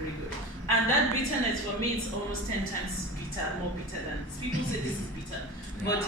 really good. And that bitterness for me, it's almost 10 times more bitter than this. People say this is bitter, but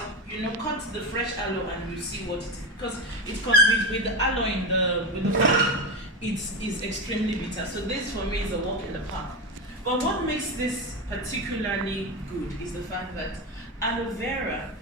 cut the fresh aloe and you see what it is, because it comes with the aloe with the bark. It's extremely bitter. So this for me is a walk in the park. But what makes this particularly good is the fact that aloe vera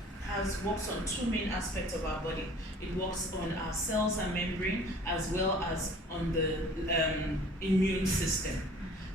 works on two main aspects of our body. It works on our cells and membrane, as well as on the immune system.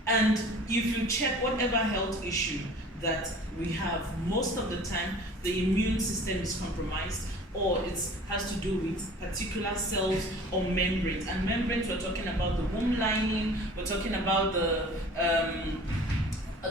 And if you check whatever health issue that we have, most of the time the immune system is compromised, or it has to do with particular cells or membranes. And membranes, we're talking about the womb lining, we're talking about the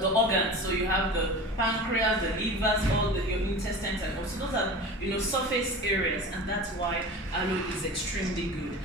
organs. So you have the pancreas, the livers, your intestines, and also those are surface areas, and that's why aloe is extremely good.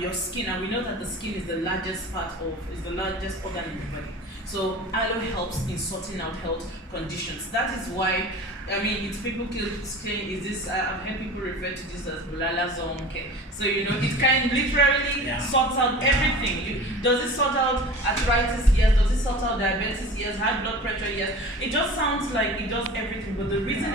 Your skin, and we know that the skin is the largest organ in the body. So aloe helps in sorting out health conditions. That is why, people saying, I've heard people refer to this as bulala zonke. So, it kind of literally sorts out everything. Does it sort out arthritis? Yes. Does it sort out diabetes? Yes. High blood pressure? Yes. It just sounds like it does everything, but the reason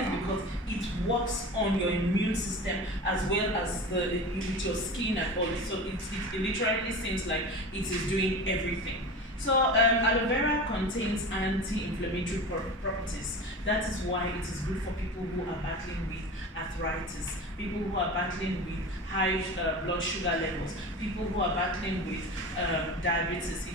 is because it works on your immune system as well as with your skin and all this. So it literally seems like it is doing everything. So aloe vera contains anti-inflammatory properties. That is why it is good for people who are battling with arthritis, people who are battling with high blood sugar levels, people who are battling with diabetes. It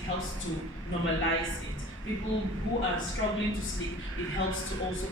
helps to normalize it. People who are struggling to sleep, it helps to also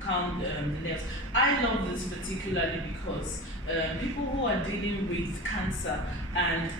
calm the nerves. I love this particularly because people who are dealing with cancer and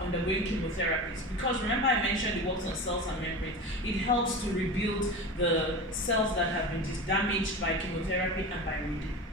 undergoing chemotherapies, because remember I mentioned it works on cells and membranes, it helps to rebuild the cells that have been damaged by chemotherapy and by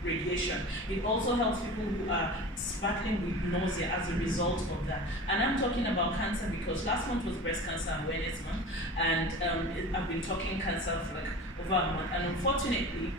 radiation. It also helps people who are battling with nausea as a result of that. And I'm talking about cancer because last month was Breast Cancer Awareness Month, and I've been talking cancer for like over a month, and unfortunately,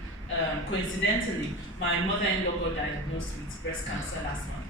coincidentally, my mother-in-law got diagnosed with breast cancer last month.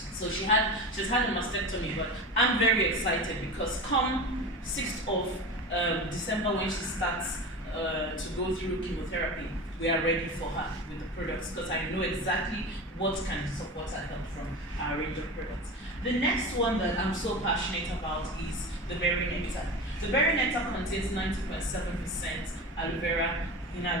So she's had a mastectomy, but I'm very excited because come 6th of December, when she starts to go through chemotherapy, we are ready for her with the products, because I know exactly what can support her health from our range of products. The next one that I'm so passionate about is the berry nectar. The berry nectar contains 90.7% aloe vera in our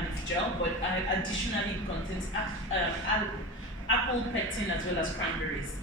leaf gel, but additionally it contains apple pectin as well as cranberries.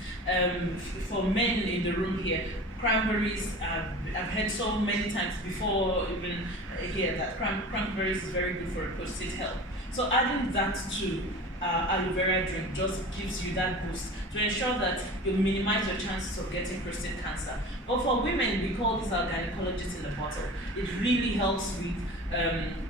For men in the room here, cranberries, I've heard so many times before even here that cranberries is very good for prostate health. So adding that to aloe vera drink just gives you that boost to ensure that you minimize your chances of getting prostate cancer. But for women, we call this our gynecologist in the bottle. It really helps with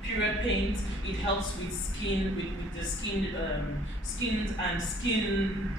period pains. It helps with skin, with the skin and skin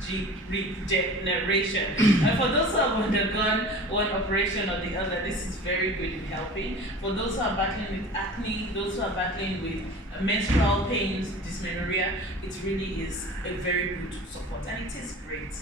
regeneration. And for those who have undergone one operation or the other, this is very good in helping. For those who are battling with acne, those who are battling with menstrual pains, dysmenorrhea, it really is a very good support, and it is great.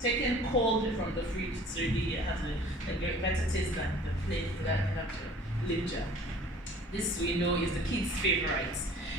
Taken cold from the fridge, it really has a great better taste than the plain lip gel. This we know is the kids' favorite.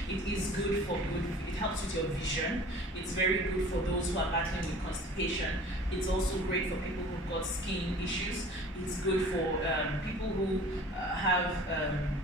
It is good for it helps with your vision. It's very good for those who are battling with constipation. It's also great for people who've got skin issues. It's good for people who have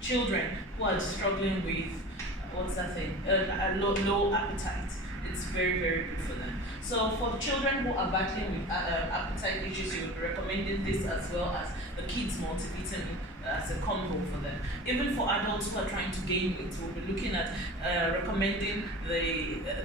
children who are struggling with low appetite. It's very, very good for them. So for children who are battling with appetite issues, you would be recommending this as well as the kids multivitamin as a combo for them. Even for adults who are trying to gain weight, we'll be looking at recommending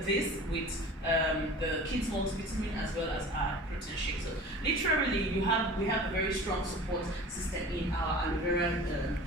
this with the kids multivitamin as well as our protein shake. So literally, we have a very strong support system in our aloe vera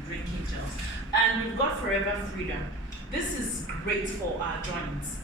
drinking gels, and we've got Forever Freedom. This is great for our joints.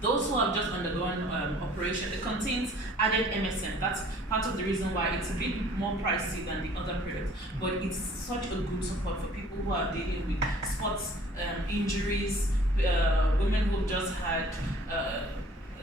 Those who have just undergone operation, it contains added MSM. That's part of the reason why it's a bit more pricey than the other products, but it's such a good support for people who are dealing with sports injuries, women who just had a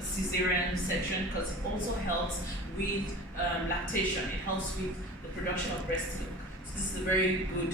cesarean section, because it also helps with lactation. It helps with the production of breast milk. So This is a very good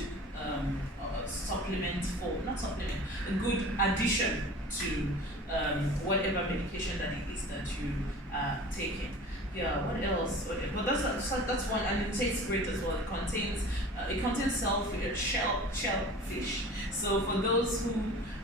supplement for, not supplement, a good addition to whatever medication that it is that you are taking. Yeah, what else? But that's one, and it tastes great as well. It contains shellfish. So for those who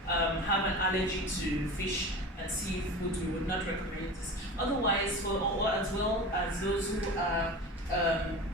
have an allergy to fish and seafood, we would not recommend this. Otherwise, as well as those who are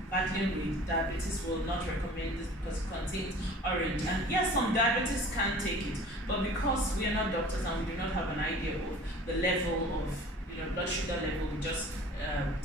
battling with diabetes, will not recommend this because it contains orange. And yes, some diabetes can take it, but because we are not doctors and we do not have an idea of the level of blood sugar level, we just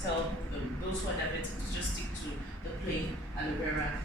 tell those who are diabetic to just stick to the plain aloe vera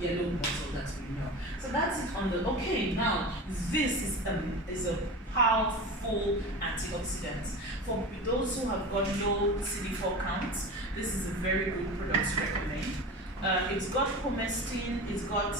yellow bottle that we know. So that's it on the, okay, now this is a powerful antioxidant. For those who have got low CD4 counts, this is a very good product to recommend. It's got pomestine, it's got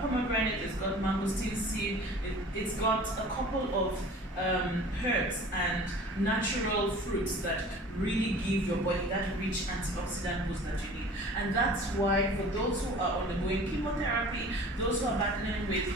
pomegranate, it's got mangosteen seed, it's got a couple of herbs and natural fruits that really give your body that rich antioxidant boost that you need. And that's why for those who are undergoing chemotherapy, those who are battling with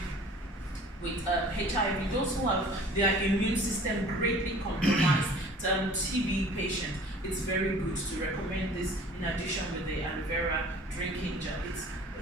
HIV, those who have their immune system greatly compromised, TB patient, it's very good to recommend this in addition with the aloe vera drinking gel.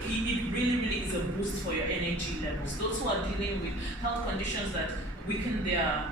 It really is a boost for your energy levels. Those who are dealing with health conditions that weaken their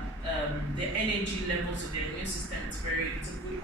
energy levels of their immune system, it's a good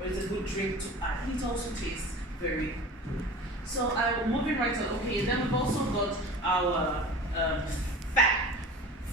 it's a good drink to add. It also tastes very good. So I'm moving right on. Okay, then we've also got our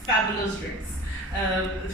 fabulous drinks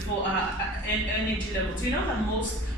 for our energy levels. You know that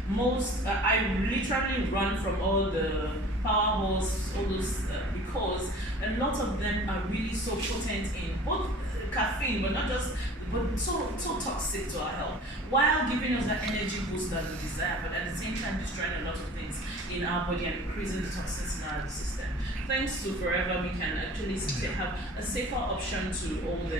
most I literally run from all the powerhouse, all those because a lot of them are really so potent in both caffeine, but so toxic to our health, while giving us that energy boost that we desire, but at the same time destroying a lot of things in our body and increasing the toxins in our system. Thanks to Forever, we can actually have a safer option to all the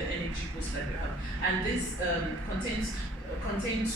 energy boosts that we have. And this contains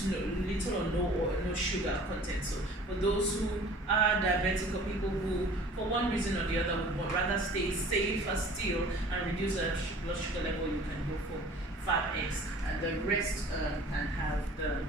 little or no sugar content. So for those who are diabetic or people who, for one reason or the other, would rather stay safer still and reduce their blood sugar level, you can go for Fab X, and the rest can have the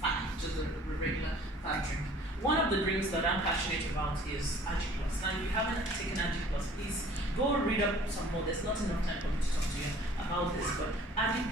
fat, just a regular fat drink. One of the drinks that I'm passionate about is Plus. Now, if you haven't taken Plus, please go read up some more. There's not enough time for me to talk to you about this, but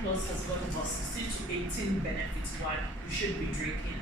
Plus has got about 16 to 18 benefits why you should be drinking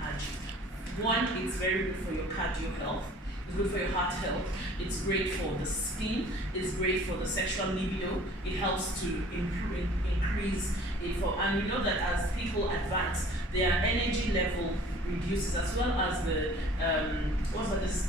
One, it's very good for your cardio health. It's good for your heart health. It's great for the skin. It's great for the sexual libido. It helps to increase it and we know that as people advance, their energy level reduces, as well as the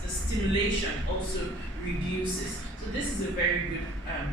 stimulation also reduces. So this is a very good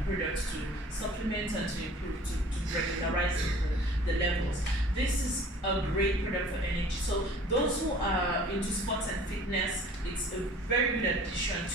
product to supplement and to improve, to regularize the levels. This is a great product for energy. So those who are into sports and fitness, it's a very good addition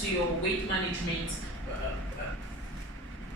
to your weight management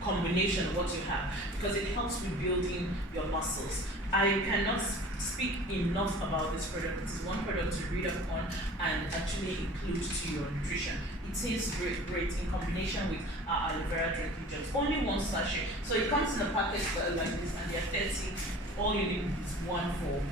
combination of what you have, because it helps with building your muscles. I cannot speak enough about this product. It is one product to read up on and actually include to your nutrition. It tastes great in combination with our aloe vera drinking gels. Only one sachet. So it comes in a package like this, and there are 30. All you need is one for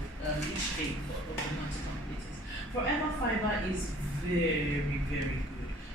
each day of the month to complete it. Forever Fiber is very good.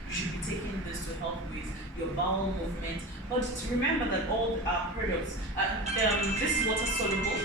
You should be taking this to help with your bowel movement. But remember that all our products, this is water soluble.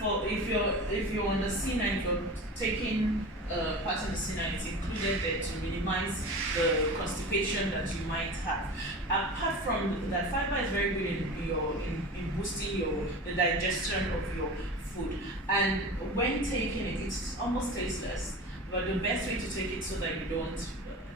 For if you're on the C9, if you're taking part of the C9, it's included there to minimize the constipation that you might have. Apart from that, fiber is very good in boosting the digestion of your food. And when taking it, it's almost tasteless. But the best way to take it so that you don't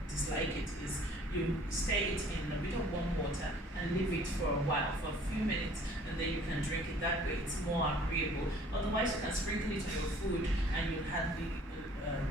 dislike it is you stir it in a bit of warm water and leave it for a while, for a few minutes, and then you can drink it that way. It's more agreeable. Otherwise, you can sprinkle it on your food and you hardly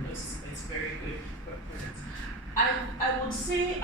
notice it. It's very good product. I would say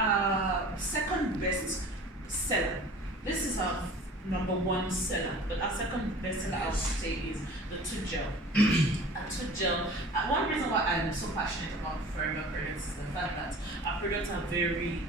second best seller. This is our #1 seller, but our second best seller I would say is the tooth gel. And tooth gel, one reason why I'm so passionate about forever products is the fact that our products are very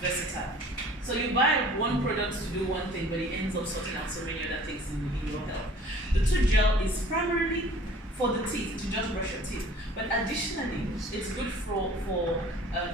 versatile. So you buy one product to do one thing, but it ends up sorting out so many other things in your health. The tooth gel is primarily for the teeth, to just brush your teeth. But additionally, it's good for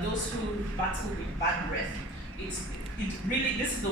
those who battle with bad breath. It really, this is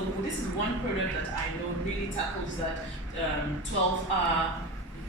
one product that I know really tackles that 12-hour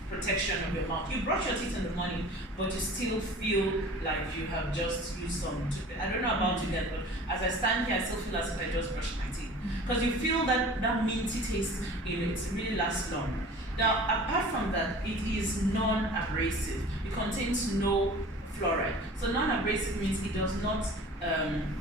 protection of your mouth. You brush your teeth in the morning, but you still feel like you have just used some toothpaste. I don't know about you guys, but as I stand here, I still feel as if I just brushed my teeth. Because you feel that minty taste in it really lasts long. Now, apart from that, it is non-abrasive. It contains no fluoride. So non-abrasive means it does not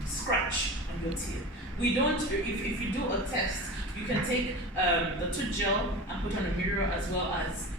scratch on your teeth. We don't, if you do a test, you can take the tooth gel and put on a mirror as well as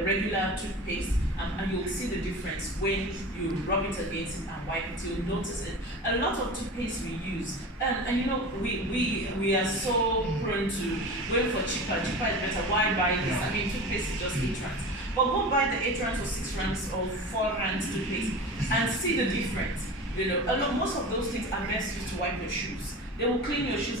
regular toothpaste, and you'll see the difference when you rub it against it and wipe it. You'll notice it. A lot of toothpaste we use, and you know, we are so prone to going for cheaper. Cheaper is better. Why buy this? I mean, toothpaste is just 8 rands. But go buy the 8 rands or 6 rands or 4 rands toothpaste and see the difference. You know, most of those things are best used to wipe your shoes. They will clean your shoes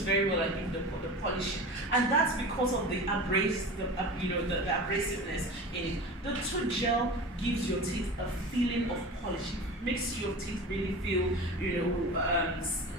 very well and give the polishing, and that's because of the abrasiveness in it. The tooth gel gives your teeth a feeling of polish. It makes your teeth really feel,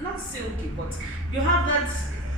not silky, but you have that.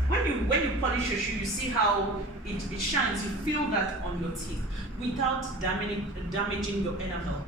When you polish your shoe, you see how it shines. You feel that on your teeth without damaging your enamel.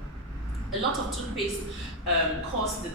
A lot of toothpaste cause the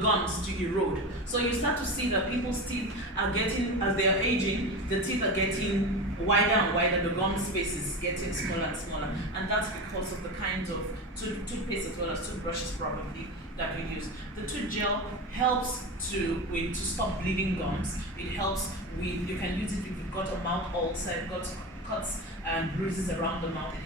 gums to erode. So you start to see that people's teeth are getting, as they are aging, the teeth are getting wider and wider, the gum space is getting smaller and smaller. And that's because of the kinds of toothpaste as well as toothbrushes probably that we use. The tooth gel helps to stop bleeding gums. It helps you can use it if you've got a mouth ulcer, you've got cuts and bruises around the mouth. It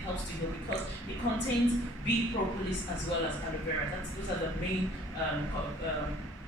helps to heal because it contains bee propolis as well as aloe vera. Those are the main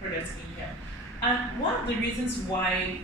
products in here. And one of the reasons why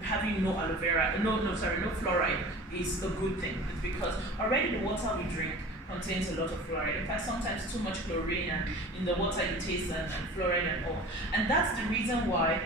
having no fluoride is a good thing is because already the water we drink contains a lot of fluoride. In fact, sometimes too much chlorine and in the water you taste and fluoride and all. And that's the reason why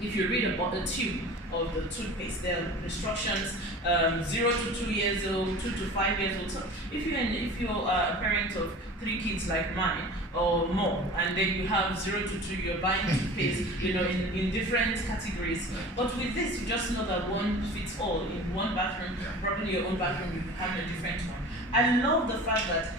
if you read about the tube of the toothpaste, there are instructions 0 to 2 years old, 2 to 5 years old. So if you're a parent of 3 kids like mine or more, and then you have 0 to 2, you're buying toothpaste, in different categories. But with this, you just know that one fits all in one bathroom. Probably your own bathroom, you have a different one. I love the fact that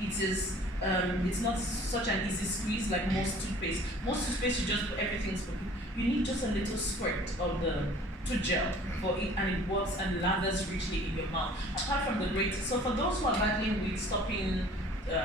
it's not such an easy squeeze like most toothpaste. Most toothpaste, you just put everything's for. You need just a little squirt of the tooth gel for it, and it works and lathers richly in your mouth. Apart from the great, so for those who are battling with stopping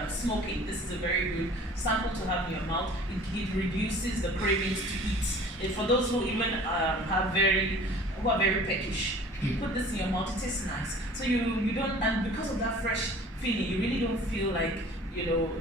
smoking, this is a very good sample to have in your mouth. It reduces the cravings to eat. And for those who even are very peckish, you put this in your mouth, it tastes nice. So you don't, and because of that fresh feeling, you really don't feel like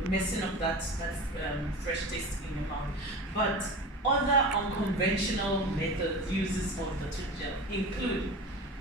messing up that fresh taste in your mouth. But other unconventional methods uses of the tooth gel include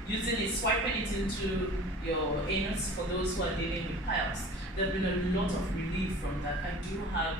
using it, swiping it into your anus for those who are dealing with piles. There's been a lot of relief from that. I do have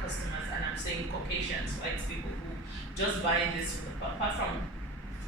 customers, and I'm saying Caucasians, white people who just buy this, apart from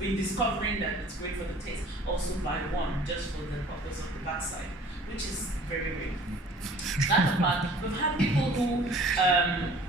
in discovering that it's great for the taste, also buy one just for the purpose of the backside, which is very, very That apart, we've had people who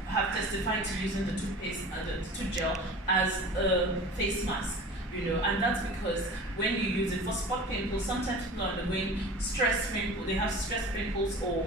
have testified to using the toothpaste and the tooth gel as a face mask, and that's because when you use it for spot pimples, sometimes people are undergoing stress pimples, they have stress pimples or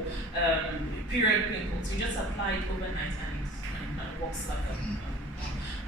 period pimples. You just apply it overnight and it works like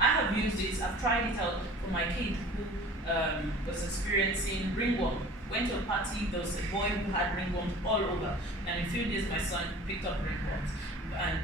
I have used it, I've tried it out for my kid who was experiencing ringworm. Went to a party, there was a boy who had ringworms all over, and in a few days my son picked up ringworms, and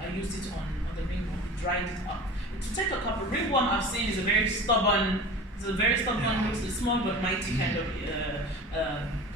I used it on the ringworm, dried it up. To take a couple, ringworm I've seen is a very stubborn, looks small but mighty kind of,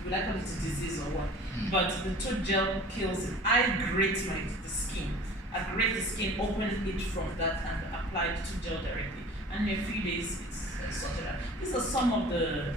would I call it a disease or what? But the tooth gel kills it. I grate the skin. I grate the skin, open it from that, and apply the tooth gel directly. And in a few days, it's sorted out. These are some of the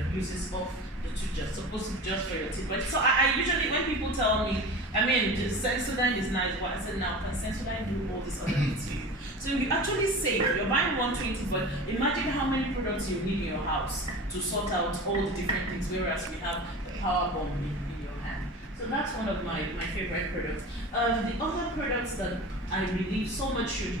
uses of the toothbrush, supposed to just for your teeth. But so I usually, when people tell me, I mean, the Sensodyne is nice, but I said, now can Sensodyne do all these other things for you? So you actually save. You're buying 120, but imagine how many products you need in your house to sort out all the different things, whereas we have the power bomb in your hand. So that's one of my favorite products. The other products that I believe so much should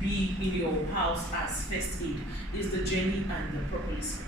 be in your house as first aid is the jelly and the propolis.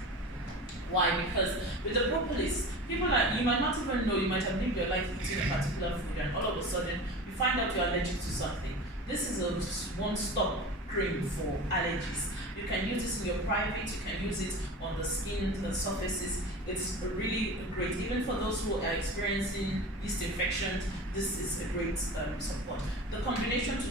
Why? Because with the propolis, people you might not even know, you might have lived your life eating a particular food and all of a sudden you find out you're allergic to something. This is a one-stop cream for allergies. You can use this in your private, you can use it on the skin, the surfaces. It's really great. Even for those who are experiencing yeast infections, this is a great support. The combination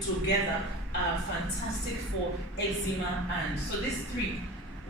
together are fantastic for eczema, and so these three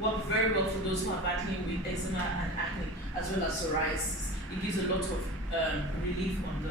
work very well for those who are battling with eczema and acne, as well as psoriasis. It gives a lot of relief on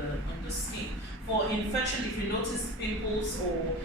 the skin. For infection, if you notice pimples or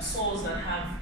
sores that have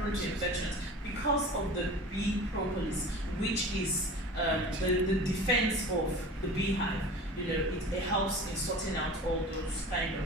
prone to infections, because of the bee propolis, which is the defense of the beehive, it helps in sorting out all those kind of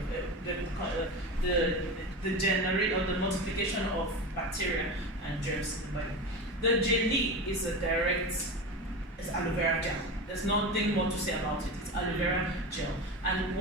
the multiplication of bacteria and germs in the body. The jelly is it's aloe vera gel. There's nothing more to say about it. It's aloe vera gel. And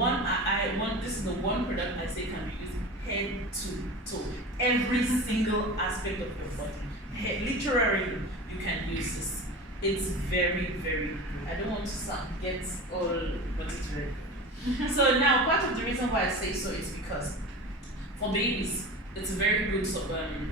this is the one product I say can be used head to toe. Every single aspect of your body. Literally, you can use this. It's very, very good. I don't want to get all, but it's very good. So now, part of the reason why I say so is because for babies, it's very good. So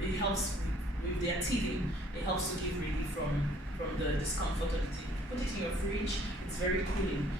it helps with their teething. It helps to give relief from the discomfort of the teeth. Put it in your fridge. It's very cooling.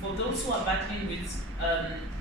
For those who are battling with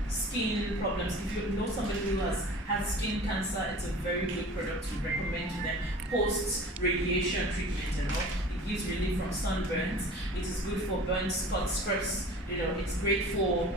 skin problems, if you know somebody who has had skin cancer, it's a very good product to recommend to them. Post radiation treatment and all. It gives relief from sunburns. It is good for burns, spots, scrapes. It's great for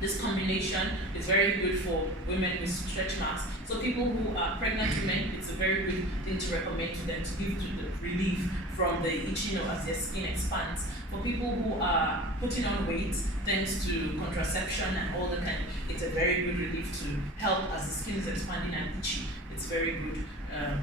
this combination. Is very good for women with stretch marks. So people who are pregnant women, it's a very good thing to recommend to them to give the relief from the itching as their skin expands. For people who are putting on weight thanks to contraception and all the kind, it's a very good relief to help as the skin is expanding and itchy. It's very good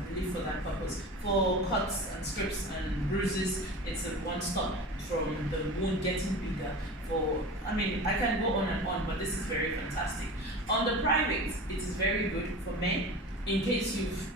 relief for that purpose. For cuts and scrapes and bruises, it's a one-stop from the wound getting bigger. I can go on and on, but this is very fantastic. On the private, it is very good for men in case you've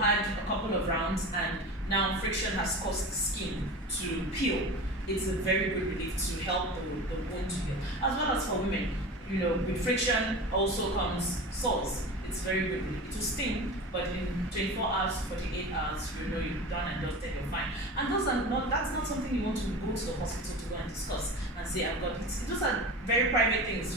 had a couple of rounds and now friction has caused the skin to peel. It's a very good relief to help the wound to heal. As well as for women, with friction also comes sores. It's very good relief. It will sting, but in 24 hours, 48 hours, you're done and dusted, you're fine. And that's not something you want to go to the hospital to go and discuss and say, I've got it. Those are very private things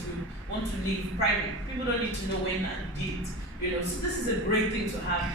you want to leave private. People don't need to know when and did it. So this is a great thing to have,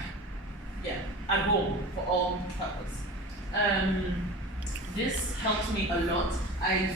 at home for all purpose. This helped me a lot. I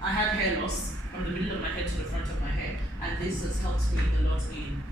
had hair loss from the middle of my head to the front of my head, and this has helped me a lot in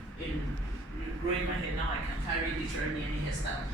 growing my hair. Now I can carry literally any hairstyle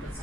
because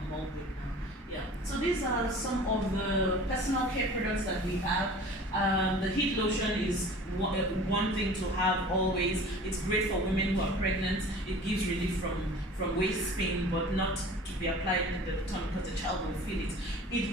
I'm all good now. Yeah. So these are some of the personal care products that we have. The heat lotion is one thing to have always. It's great for women who are pregnant. It gives relief from waist pain, but not to be applied in the tongue because the child will feel it.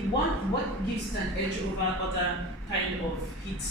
What gives it an edge over other kind of heat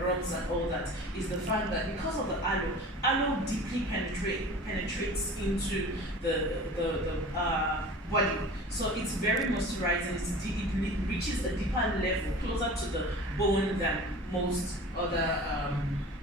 rubs and all that is the fact that because of the aloe deeply penetrates into the body, so it's very moisturizing. It reaches a deeper level, closer to the bone than most other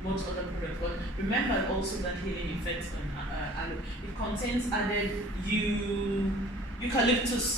products. But remember also that healing effect on aloe. It contains added eucalyptus.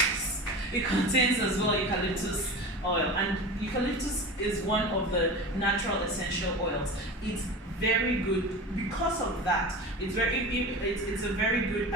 It contains as well eucalyptus oil, and eucalyptus is one of the natural essential oils. It's very good because of that. It's a very good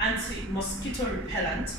anti-mosquito repellent.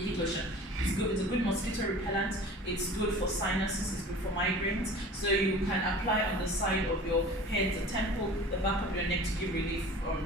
The heat lotion. It's good. It's a good mosquito repellent. It's good for sinuses. It's good for migraines. So you can apply on the side of your head, the temple, the back of your neck to give relief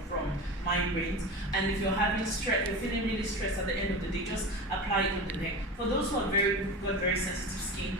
from migraines. And if you're having stress, you're feeling really stressed at the end of the day, just apply it on the neck. For those who are got very sensitive skin,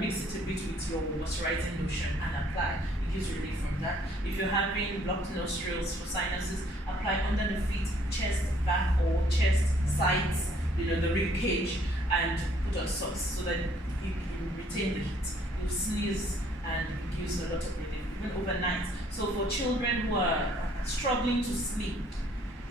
mix it a bit with your moisturizing lotion and apply. It gives relief from that. If you're having blocked nostrils for sinuses, apply under the feet, chest, back, or chest, sides, the rib cage, and put on socks so that you retain the heat. You sneeze and it gives a lot of relief, even overnight. So for children who are struggling to sleep,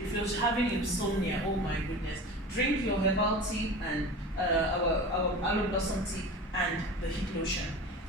if you're having insomnia, oh my goodness, drink your herbal tea and our aloe blossom tea and the heat lotion.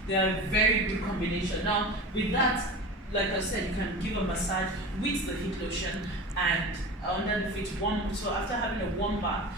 They are a very good combination. Now, with that, like I said, you can give a massage with the heat lotion and under the feet so after having a warm bath.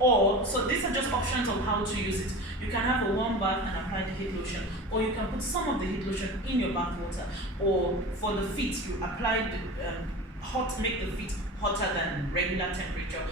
So these are just options of how to use it. You can have a warm bath and apply the heat lotion, or you can put some of the heat lotion in your bath water. Or for the feet, you apply the make the feet hotter than regular temperature.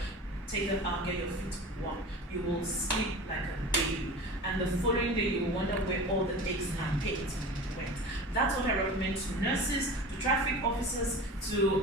Take them out, get your feet warm. You will sleep like a baby. And the following day, you will wonder where all the aches and pains went. That's what I recommend to nurses, to traffic officers, to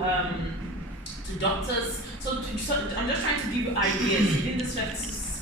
doctors. So I'm just trying to give you ideas within this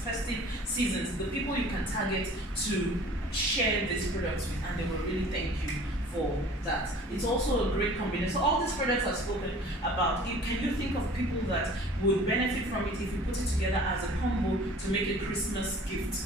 festive seasons, the people you can target to share these products with, and they will really thank you for that. It's also a great combination. So all these products I've spoken about, can you think of people that would benefit from it if you put it together as a combo to make a Christmas gift,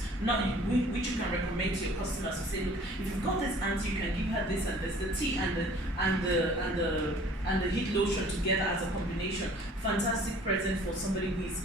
which you can recommend to your customers to say, look, if you've got this auntie, you can give her this and this, the tea and the heat lotion together as a combination. Fantastic present for somebody who is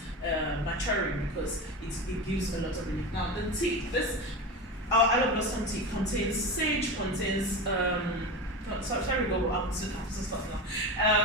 maturing, because it gives a lot of relief. Now the tea, our aloe blossom tea contains sage, contains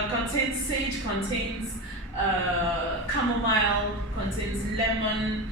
contains sage, contains chamomile, contains lemon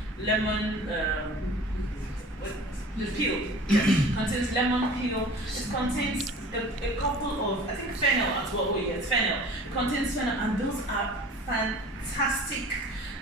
peel. Yes, contains lemon peel. It contains a couple of, I think, fennel as well. Oh yes, fennel. It contains fennel, and those are fantastic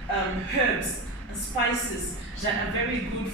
herbs and spices that are very good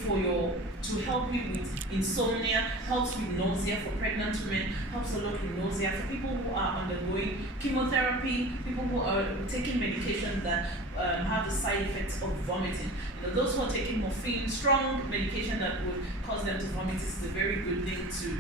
to help you with insomnia, helps with nausea for pregnant women, helps a lot with nausea for people who are undergoing chemotherapy, people who are taking medication that have the side effects of vomiting. Those who are taking morphine, strong medication that would cause them to vomit, is a very good thing to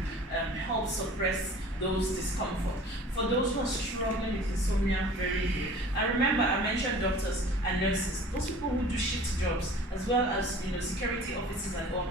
help suppress those discomfort. For those who are struggling with insomnia, very good. And remember, I mentioned doctors and nurses, those people who do shift jobs, as well as security officers and all,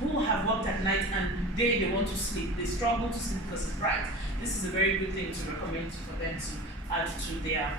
who have worked at night and they want to sleep. They struggle to sleep because it's bright. This is a very good thing to recommend for them to add to their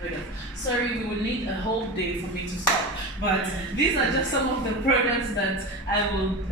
product. Sorry, we will need a whole day for me to stop, but these are just some of the products that I will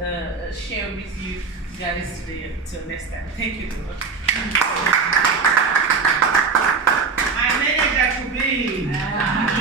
share with you guys today. Until next time, thank you very much. I made it that to be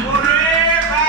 forever.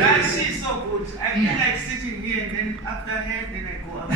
That shit's so good. I feel like sitting here and then after her, then I go up.